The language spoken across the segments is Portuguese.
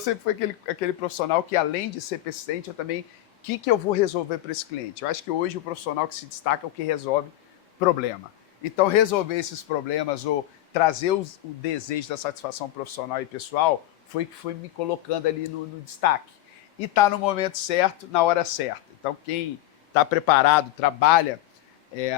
sempre fui aquele profissional que, além de ser persistente, eu também... O que eu vou resolver para esse cliente? Eu acho que hoje o profissional que se destaca é o que resolve problema. Então, resolver esses problemas ou trazer o desejo da satisfação profissional e pessoal foi que foi me colocando ali no destaque. E está no momento certo, na hora certa. Então, quem está preparado, trabalha,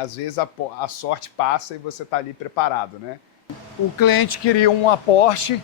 às vezes a sorte passa e você está ali preparado, né? O cliente queria uma Porsche,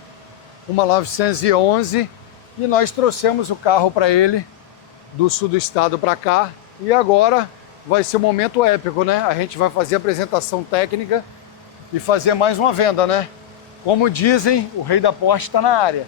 uma 911, e nós trouxemos o carro para ele do sul do estado para cá. E agora vai ser um momento épico, né? A gente vai fazer a apresentação técnica e fazer mais uma venda, né? Como dizem, o rei da Porsche está na área.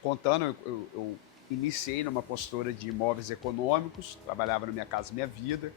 Contando, eu iniciei numa consultora de imóveis econômicos, trabalhava no Minha Casa Minha Vida.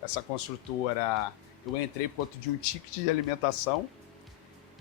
Essa construtora, eu entrei por conta de um ticket de alimentação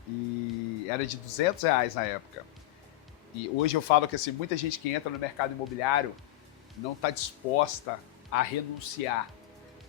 e era de R$200 na época. E hoje eu falo que assim, muita gente que entra no mercado imobiliário não está disposta a renunciar.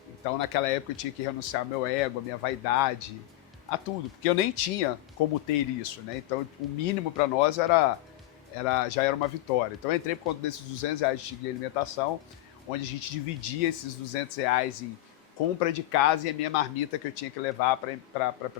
Então naquela época eu tinha que renunciar ao meu ego, à minha vaidade, a tudo, porque eu nem tinha como ter isso, né? Então o mínimo para nós já era uma vitória. Então eu entrei por conta desses R$200 de ticket de alimentação, onde a gente dividia esses R$200 em compra de casa e a minha marmita que eu tinha que levar para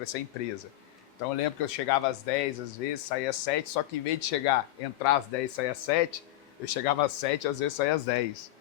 essa empresa. Então eu lembro que eu chegava às 10, às vezes saía às 7, só que em vez de entrar às 10 e sair às 7, eu chegava às 7, às vezes saía às 10.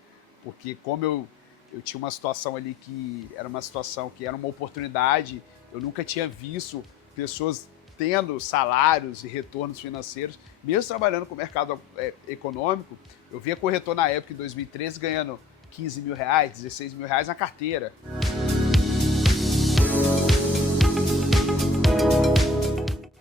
Porque como eu tinha uma situação ali que era uma oportunidade, eu nunca tinha visto pessoas tendo salários e retornos financeiros, mesmo trabalhando com o mercado econômico. Eu via corretor na época, em 2013, ganhando R$15 mil, R$16 mil na carteira.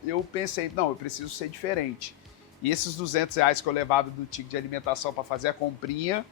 Eu pensei, não, eu preciso ser diferente. E esses R$200 que eu levava do ticket de alimentação para fazer a comprinha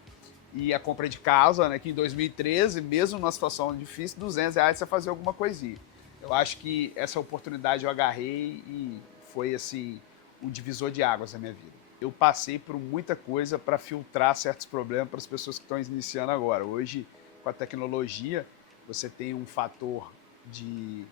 e a compra de casa, né, que em 2013, mesmo numa situação difícil, R$200 você fazia alguma coisinha. Eu acho que essa oportunidade eu agarrei e foi assim um divisor de águas na minha vida. Eu passei por muita coisa para filtrar certos problemas para as pessoas que estão iniciando agora. Hoje, com a tecnologia, você tem um fator de...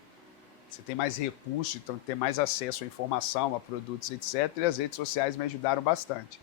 Você tem mais recursos, então tem mais acesso à informação, a produtos, etc. E as redes sociais me ajudaram bastante.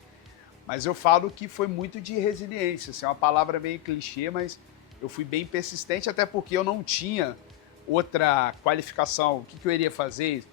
Mas eu falo que foi muito de resiliência. Assim, é uma palavra meio clichê, mas eu fui bem persistente, até porque eu não tinha outra qualificação. O que eu iria fazer?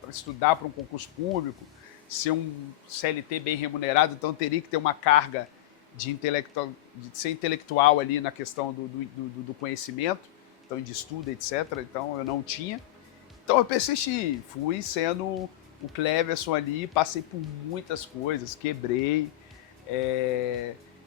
Para estudar para um concurso público, ser um CLT bem remunerado, então teria que ter uma carga de ser intelectual ali na questão do conhecimento, então de estudo, etc. Então eu não tinha. Então eu persisti, fui sendo o Cleverson ali, passei por muitas coisas, quebrei.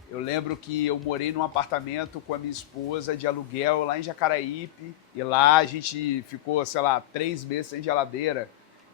Eu lembro que eu morei num apartamento com a minha esposa de aluguel lá em Jacaraípe, e lá a gente ficou, sei lá, 3 meses sem geladeira.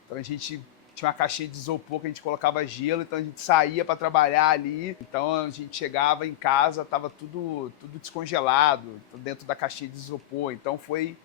Então a gente tinha uma caixinha de isopor que a gente colocava gelo, então a gente saía para trabalhar ali. Então a gente chegava em casa, estava tudo descongelado dentro da caixinha de isopor. Então foi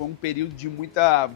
um período de muita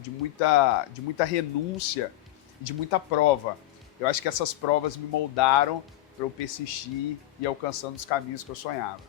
renúncia, de muita prova. Eu acho que essas provas me moldaram para eu persistir e alcançando os caminhos que eu sonhava.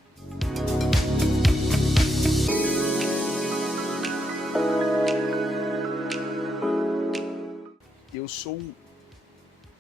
Eu sou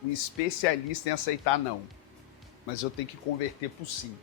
um especialista em aceitar não, mas eu tenho que converter por sim.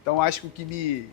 Então acho que o que me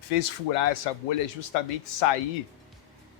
fez furar essa bolha é justamente sair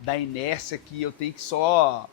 da inércia que eu tenho que só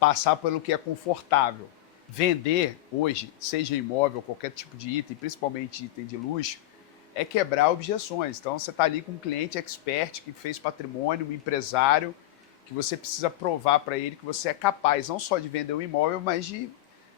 passar pelo que é confortável. Vender hoje, seja imóvel, qualquer tipo de item, principalmente item de luxo, é quebrar objeções. Então você está ali com um cliente expert que fez patrimônio, um empresário, que você precisa provar para ele que você é capaz não só de vender um imóvel, mas de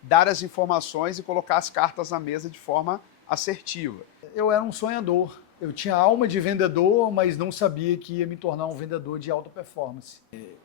dar as informações e colocar as cartas na mesa de forma assertiva. Eu era um sonhador. Eu tinha alma de vendedor, mas não sabia que ia me tornar um vendedor de alta performance.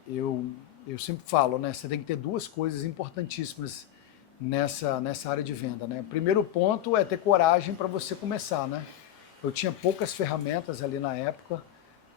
Eu sempre falo, né? Você tem que ter 2 coisas importantíssimas nessa área de venda, né? O primeiro ponto é ter coragem para você começar, né? Eu tinha poucas ferramentas ali na época,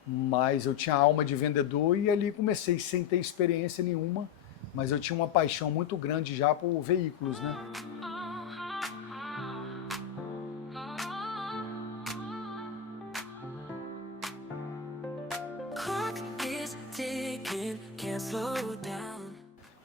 mas eu tinha alma de vendedor e ali comecei sem ter experiência nenhuma, mas eu tinha uma paixão muito grande já por veículos, né?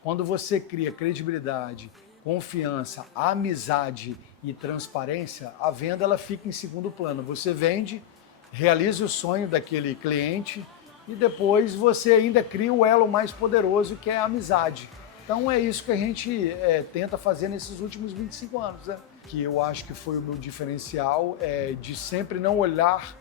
Quando você cria credibilidade, confiança, amizade e transparência, a venda ela fica em segundo plano. Você vende, realiza o sonho daquele cliente e depois você ainda cria o elo mais poderoso, que é a amizade. Então é isso que a gente tenta fazer nesses últimos 25 anos, né? Que eu acho que foi o meu diferencial, de sempre não olhar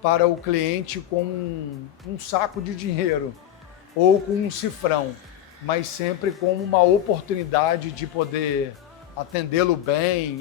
para o cliente com um saco de dinheiro ou com um cifrão, mas sempre como uma oportunidade de poder atendê-lo bem,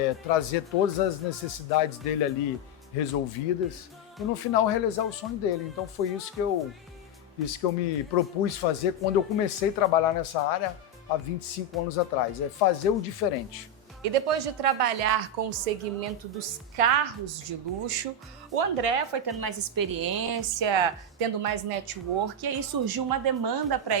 trazer todas as necessidades dele ali resolvidas e no final realizar o sonho dele. Então foi isso que eu me propus fazer quando eu comecei a trabalhar nessa área há 25 anos atrás, fazer o diferente. E depois de trabalhar com o segmento dos carros de luxo, o André foi tendo mais experiência, tendo mais network, e aí surgiu uma demanda para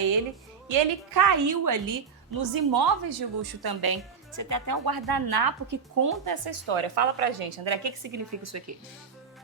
ele e ele caiu ali nos imóveis de luxo também. Você tem até um guardanapo que conta essa história. Fala pra gente, André, o que significa isso aqui?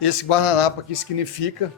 Esse guardanapo aqui significa,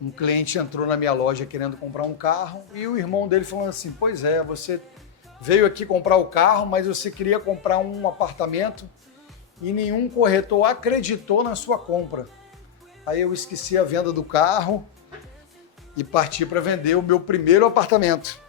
um cliente entrou na minha loja querendo comprar um carro e o irmão dele falando assim, pois é, você veio aqui comprar o carro, mas você queria comprar um apartamento e nenhum corretor acreditou na sua compra. Aí eu esqueci a venda do carro e parti para vender o meu primeiro apartamento.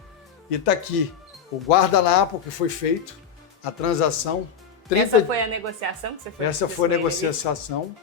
E está aqui o guardanapo que foi feito, a transação. Essa foi a negociação que você fez? Essa foi a negociação.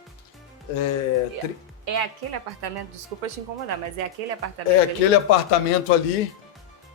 É aquele apartamento, desculpa te incomodar, mas é aquele apartamento ali? É ali? Aquele apartamento ali,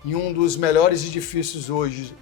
em um dos melhores edifícios hoje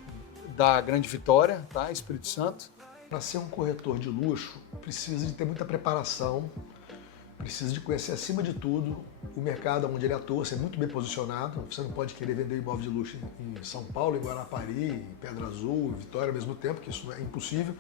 da Grande Vitória, tá? Espírito Santo. Para ser um corretor de luxo, precisa de ter muita preparação, precisa de conhecer, acima de tudo, o mercado onde ele atua, ser muito bem posicionado. Você não pode querer vender imóvel de luxo em São Paulo, em Guarapari, em Pedra Azul, em Vitória ao mesmo tempo, que isso é impossível,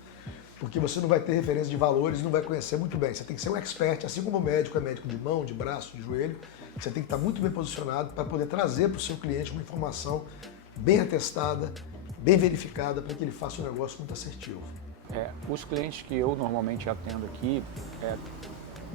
porque você não vai ter referência de valores, não vai conhecer muito bem. Você tem que ser um expert, assim como o médico é médico de mão, de braço, de joelho. Você tem que estar muito bem posicionado para poder trazer para o seu cliente uma informação bem atestada, bem verificada, para que ele faça um negócio muito assertivo. Os clientes que eu normalmente atendo aqui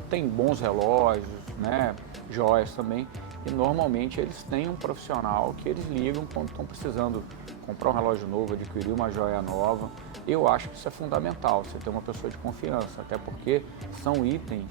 têm bons relógios, né, joias também, e normalmente eles têm um profissional que eles ligam quando estão precisando comprar um relógio novo, adquirir uma joia nova. Eu acho que isso é fundamental, você ter uma pessoa de confiança, até porque são itens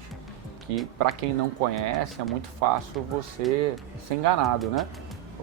que, para quem não conhece, é muito fácil você ser enganado, né?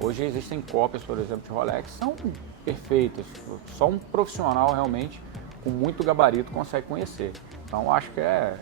Hoje existem cópias, por exemplo, de Rolex, que são perfeitas, só um profissional realmente com muito gabarito consegue conhecer. Então acho que é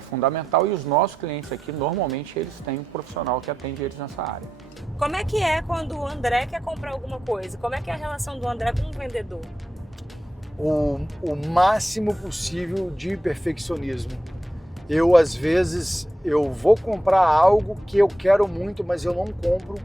fundamental, e os nossos clientes aqui, normalmente, eles têm um profissional que atende eles nessa área. Como é que é quando o André quer comprar alguma coisa? Como é que é a relação do André com o vendedor? O máximo possível de perfeccionismo. Eu, às vezes, eu vou comprar algo que eu quero muito, mas eu não compro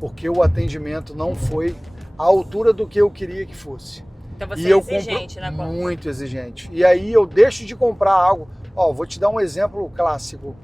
porque o atendimento não foi à altura do que eu queria que fosse. Então você é exigente na compra? Muito exigente. E aí eu deixo de comprar algo. Vou te dar um exemplo clássico.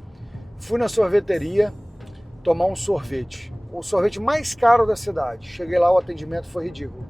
Fui na sorveteria tomar um sorvete. O sorvete mais caro da cidade. Cheguei lá, o atendimento foi ridículo.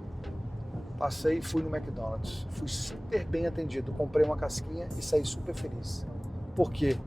Passei e fui no McDonald's. Fui super bem atendido. Comprei uma casquinha e saí super feliz. Por quê?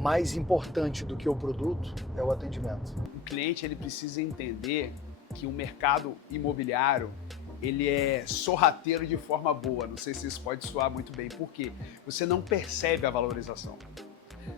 Mais importante do que o produto é o atendimento. O cliente ele precisa entender que o mercado imobiliário ele é sorrateiro de forma boa. Não sei se isso pode soar muito bem. Por quê? Você não percebe a valorização.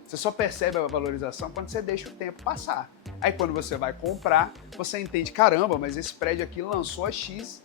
Você só percebe a valorização quando você deixa o tempo passar. Aí quando você vai comprar, você entende, caramba, mas esse prédio aqui lançou a X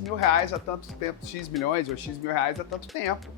mil reais há tanto tempo, X milhões ou X mil reais há tanto tempo.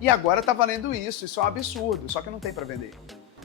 E agora tá valendo isso é um absurdo, só que não tem para vender.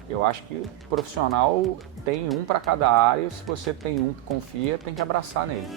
Eu acho que o profissional tem um para cada área, e se você tem um que confia, tem que abraçar nele.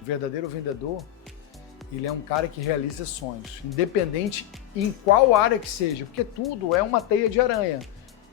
O verdadeiro vendedor, ele é um cara que realiza sonhos, independente em qual área que seja, porque tudo é uma teia de aranha.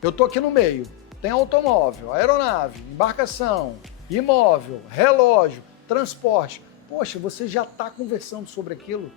Eu tô aqui no meio, tem automóvel, aeronave, embarcação, imóvel, relógio, transporte. Poxa, você já está conversando sobre aquilo.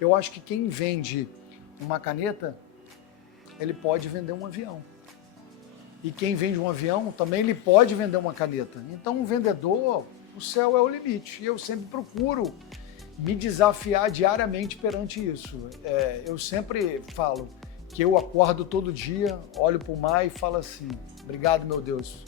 Eu acho que quem vende uma caneta, ele pode vender um avião. E quem vende um avião, também ele pode vender uma caneta. Então, um vendedor, o céu é o limite. E eu sempre procuro me desafiar diariamente perante isso. Eu sempre falo que eu acordo todo dia, olho para o mar e falo assim, obrigado, meu Deus,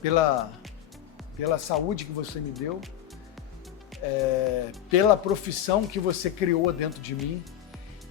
pela saúde que você me deu, pela profissão que você criou dentro de mim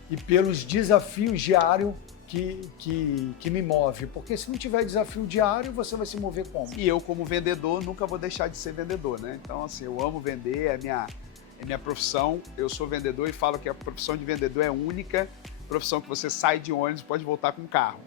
e pelos desafios diários que me move. Porque se não tiver desafio diário, você vai se mover como? E eu, como vendedor, nunca vou deixar de ser vendedor, né? Então, assim, eu amo vender, é minha profissão. Eu sou vendedor e falo que a profissão de vendedor é a única profissão que você sai de ônibus e pode voltar com carro.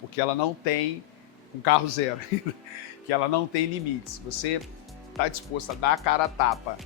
Porque ela não tem, com carro zero, que ela não tem limites. Você está disposto a dar a cara a tapa,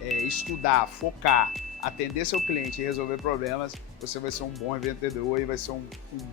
estudar, focar, atender seu cliente e resolver problemas, você vai ser um bom vendedor e vai ser um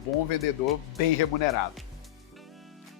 bom vendedor bem remunerado.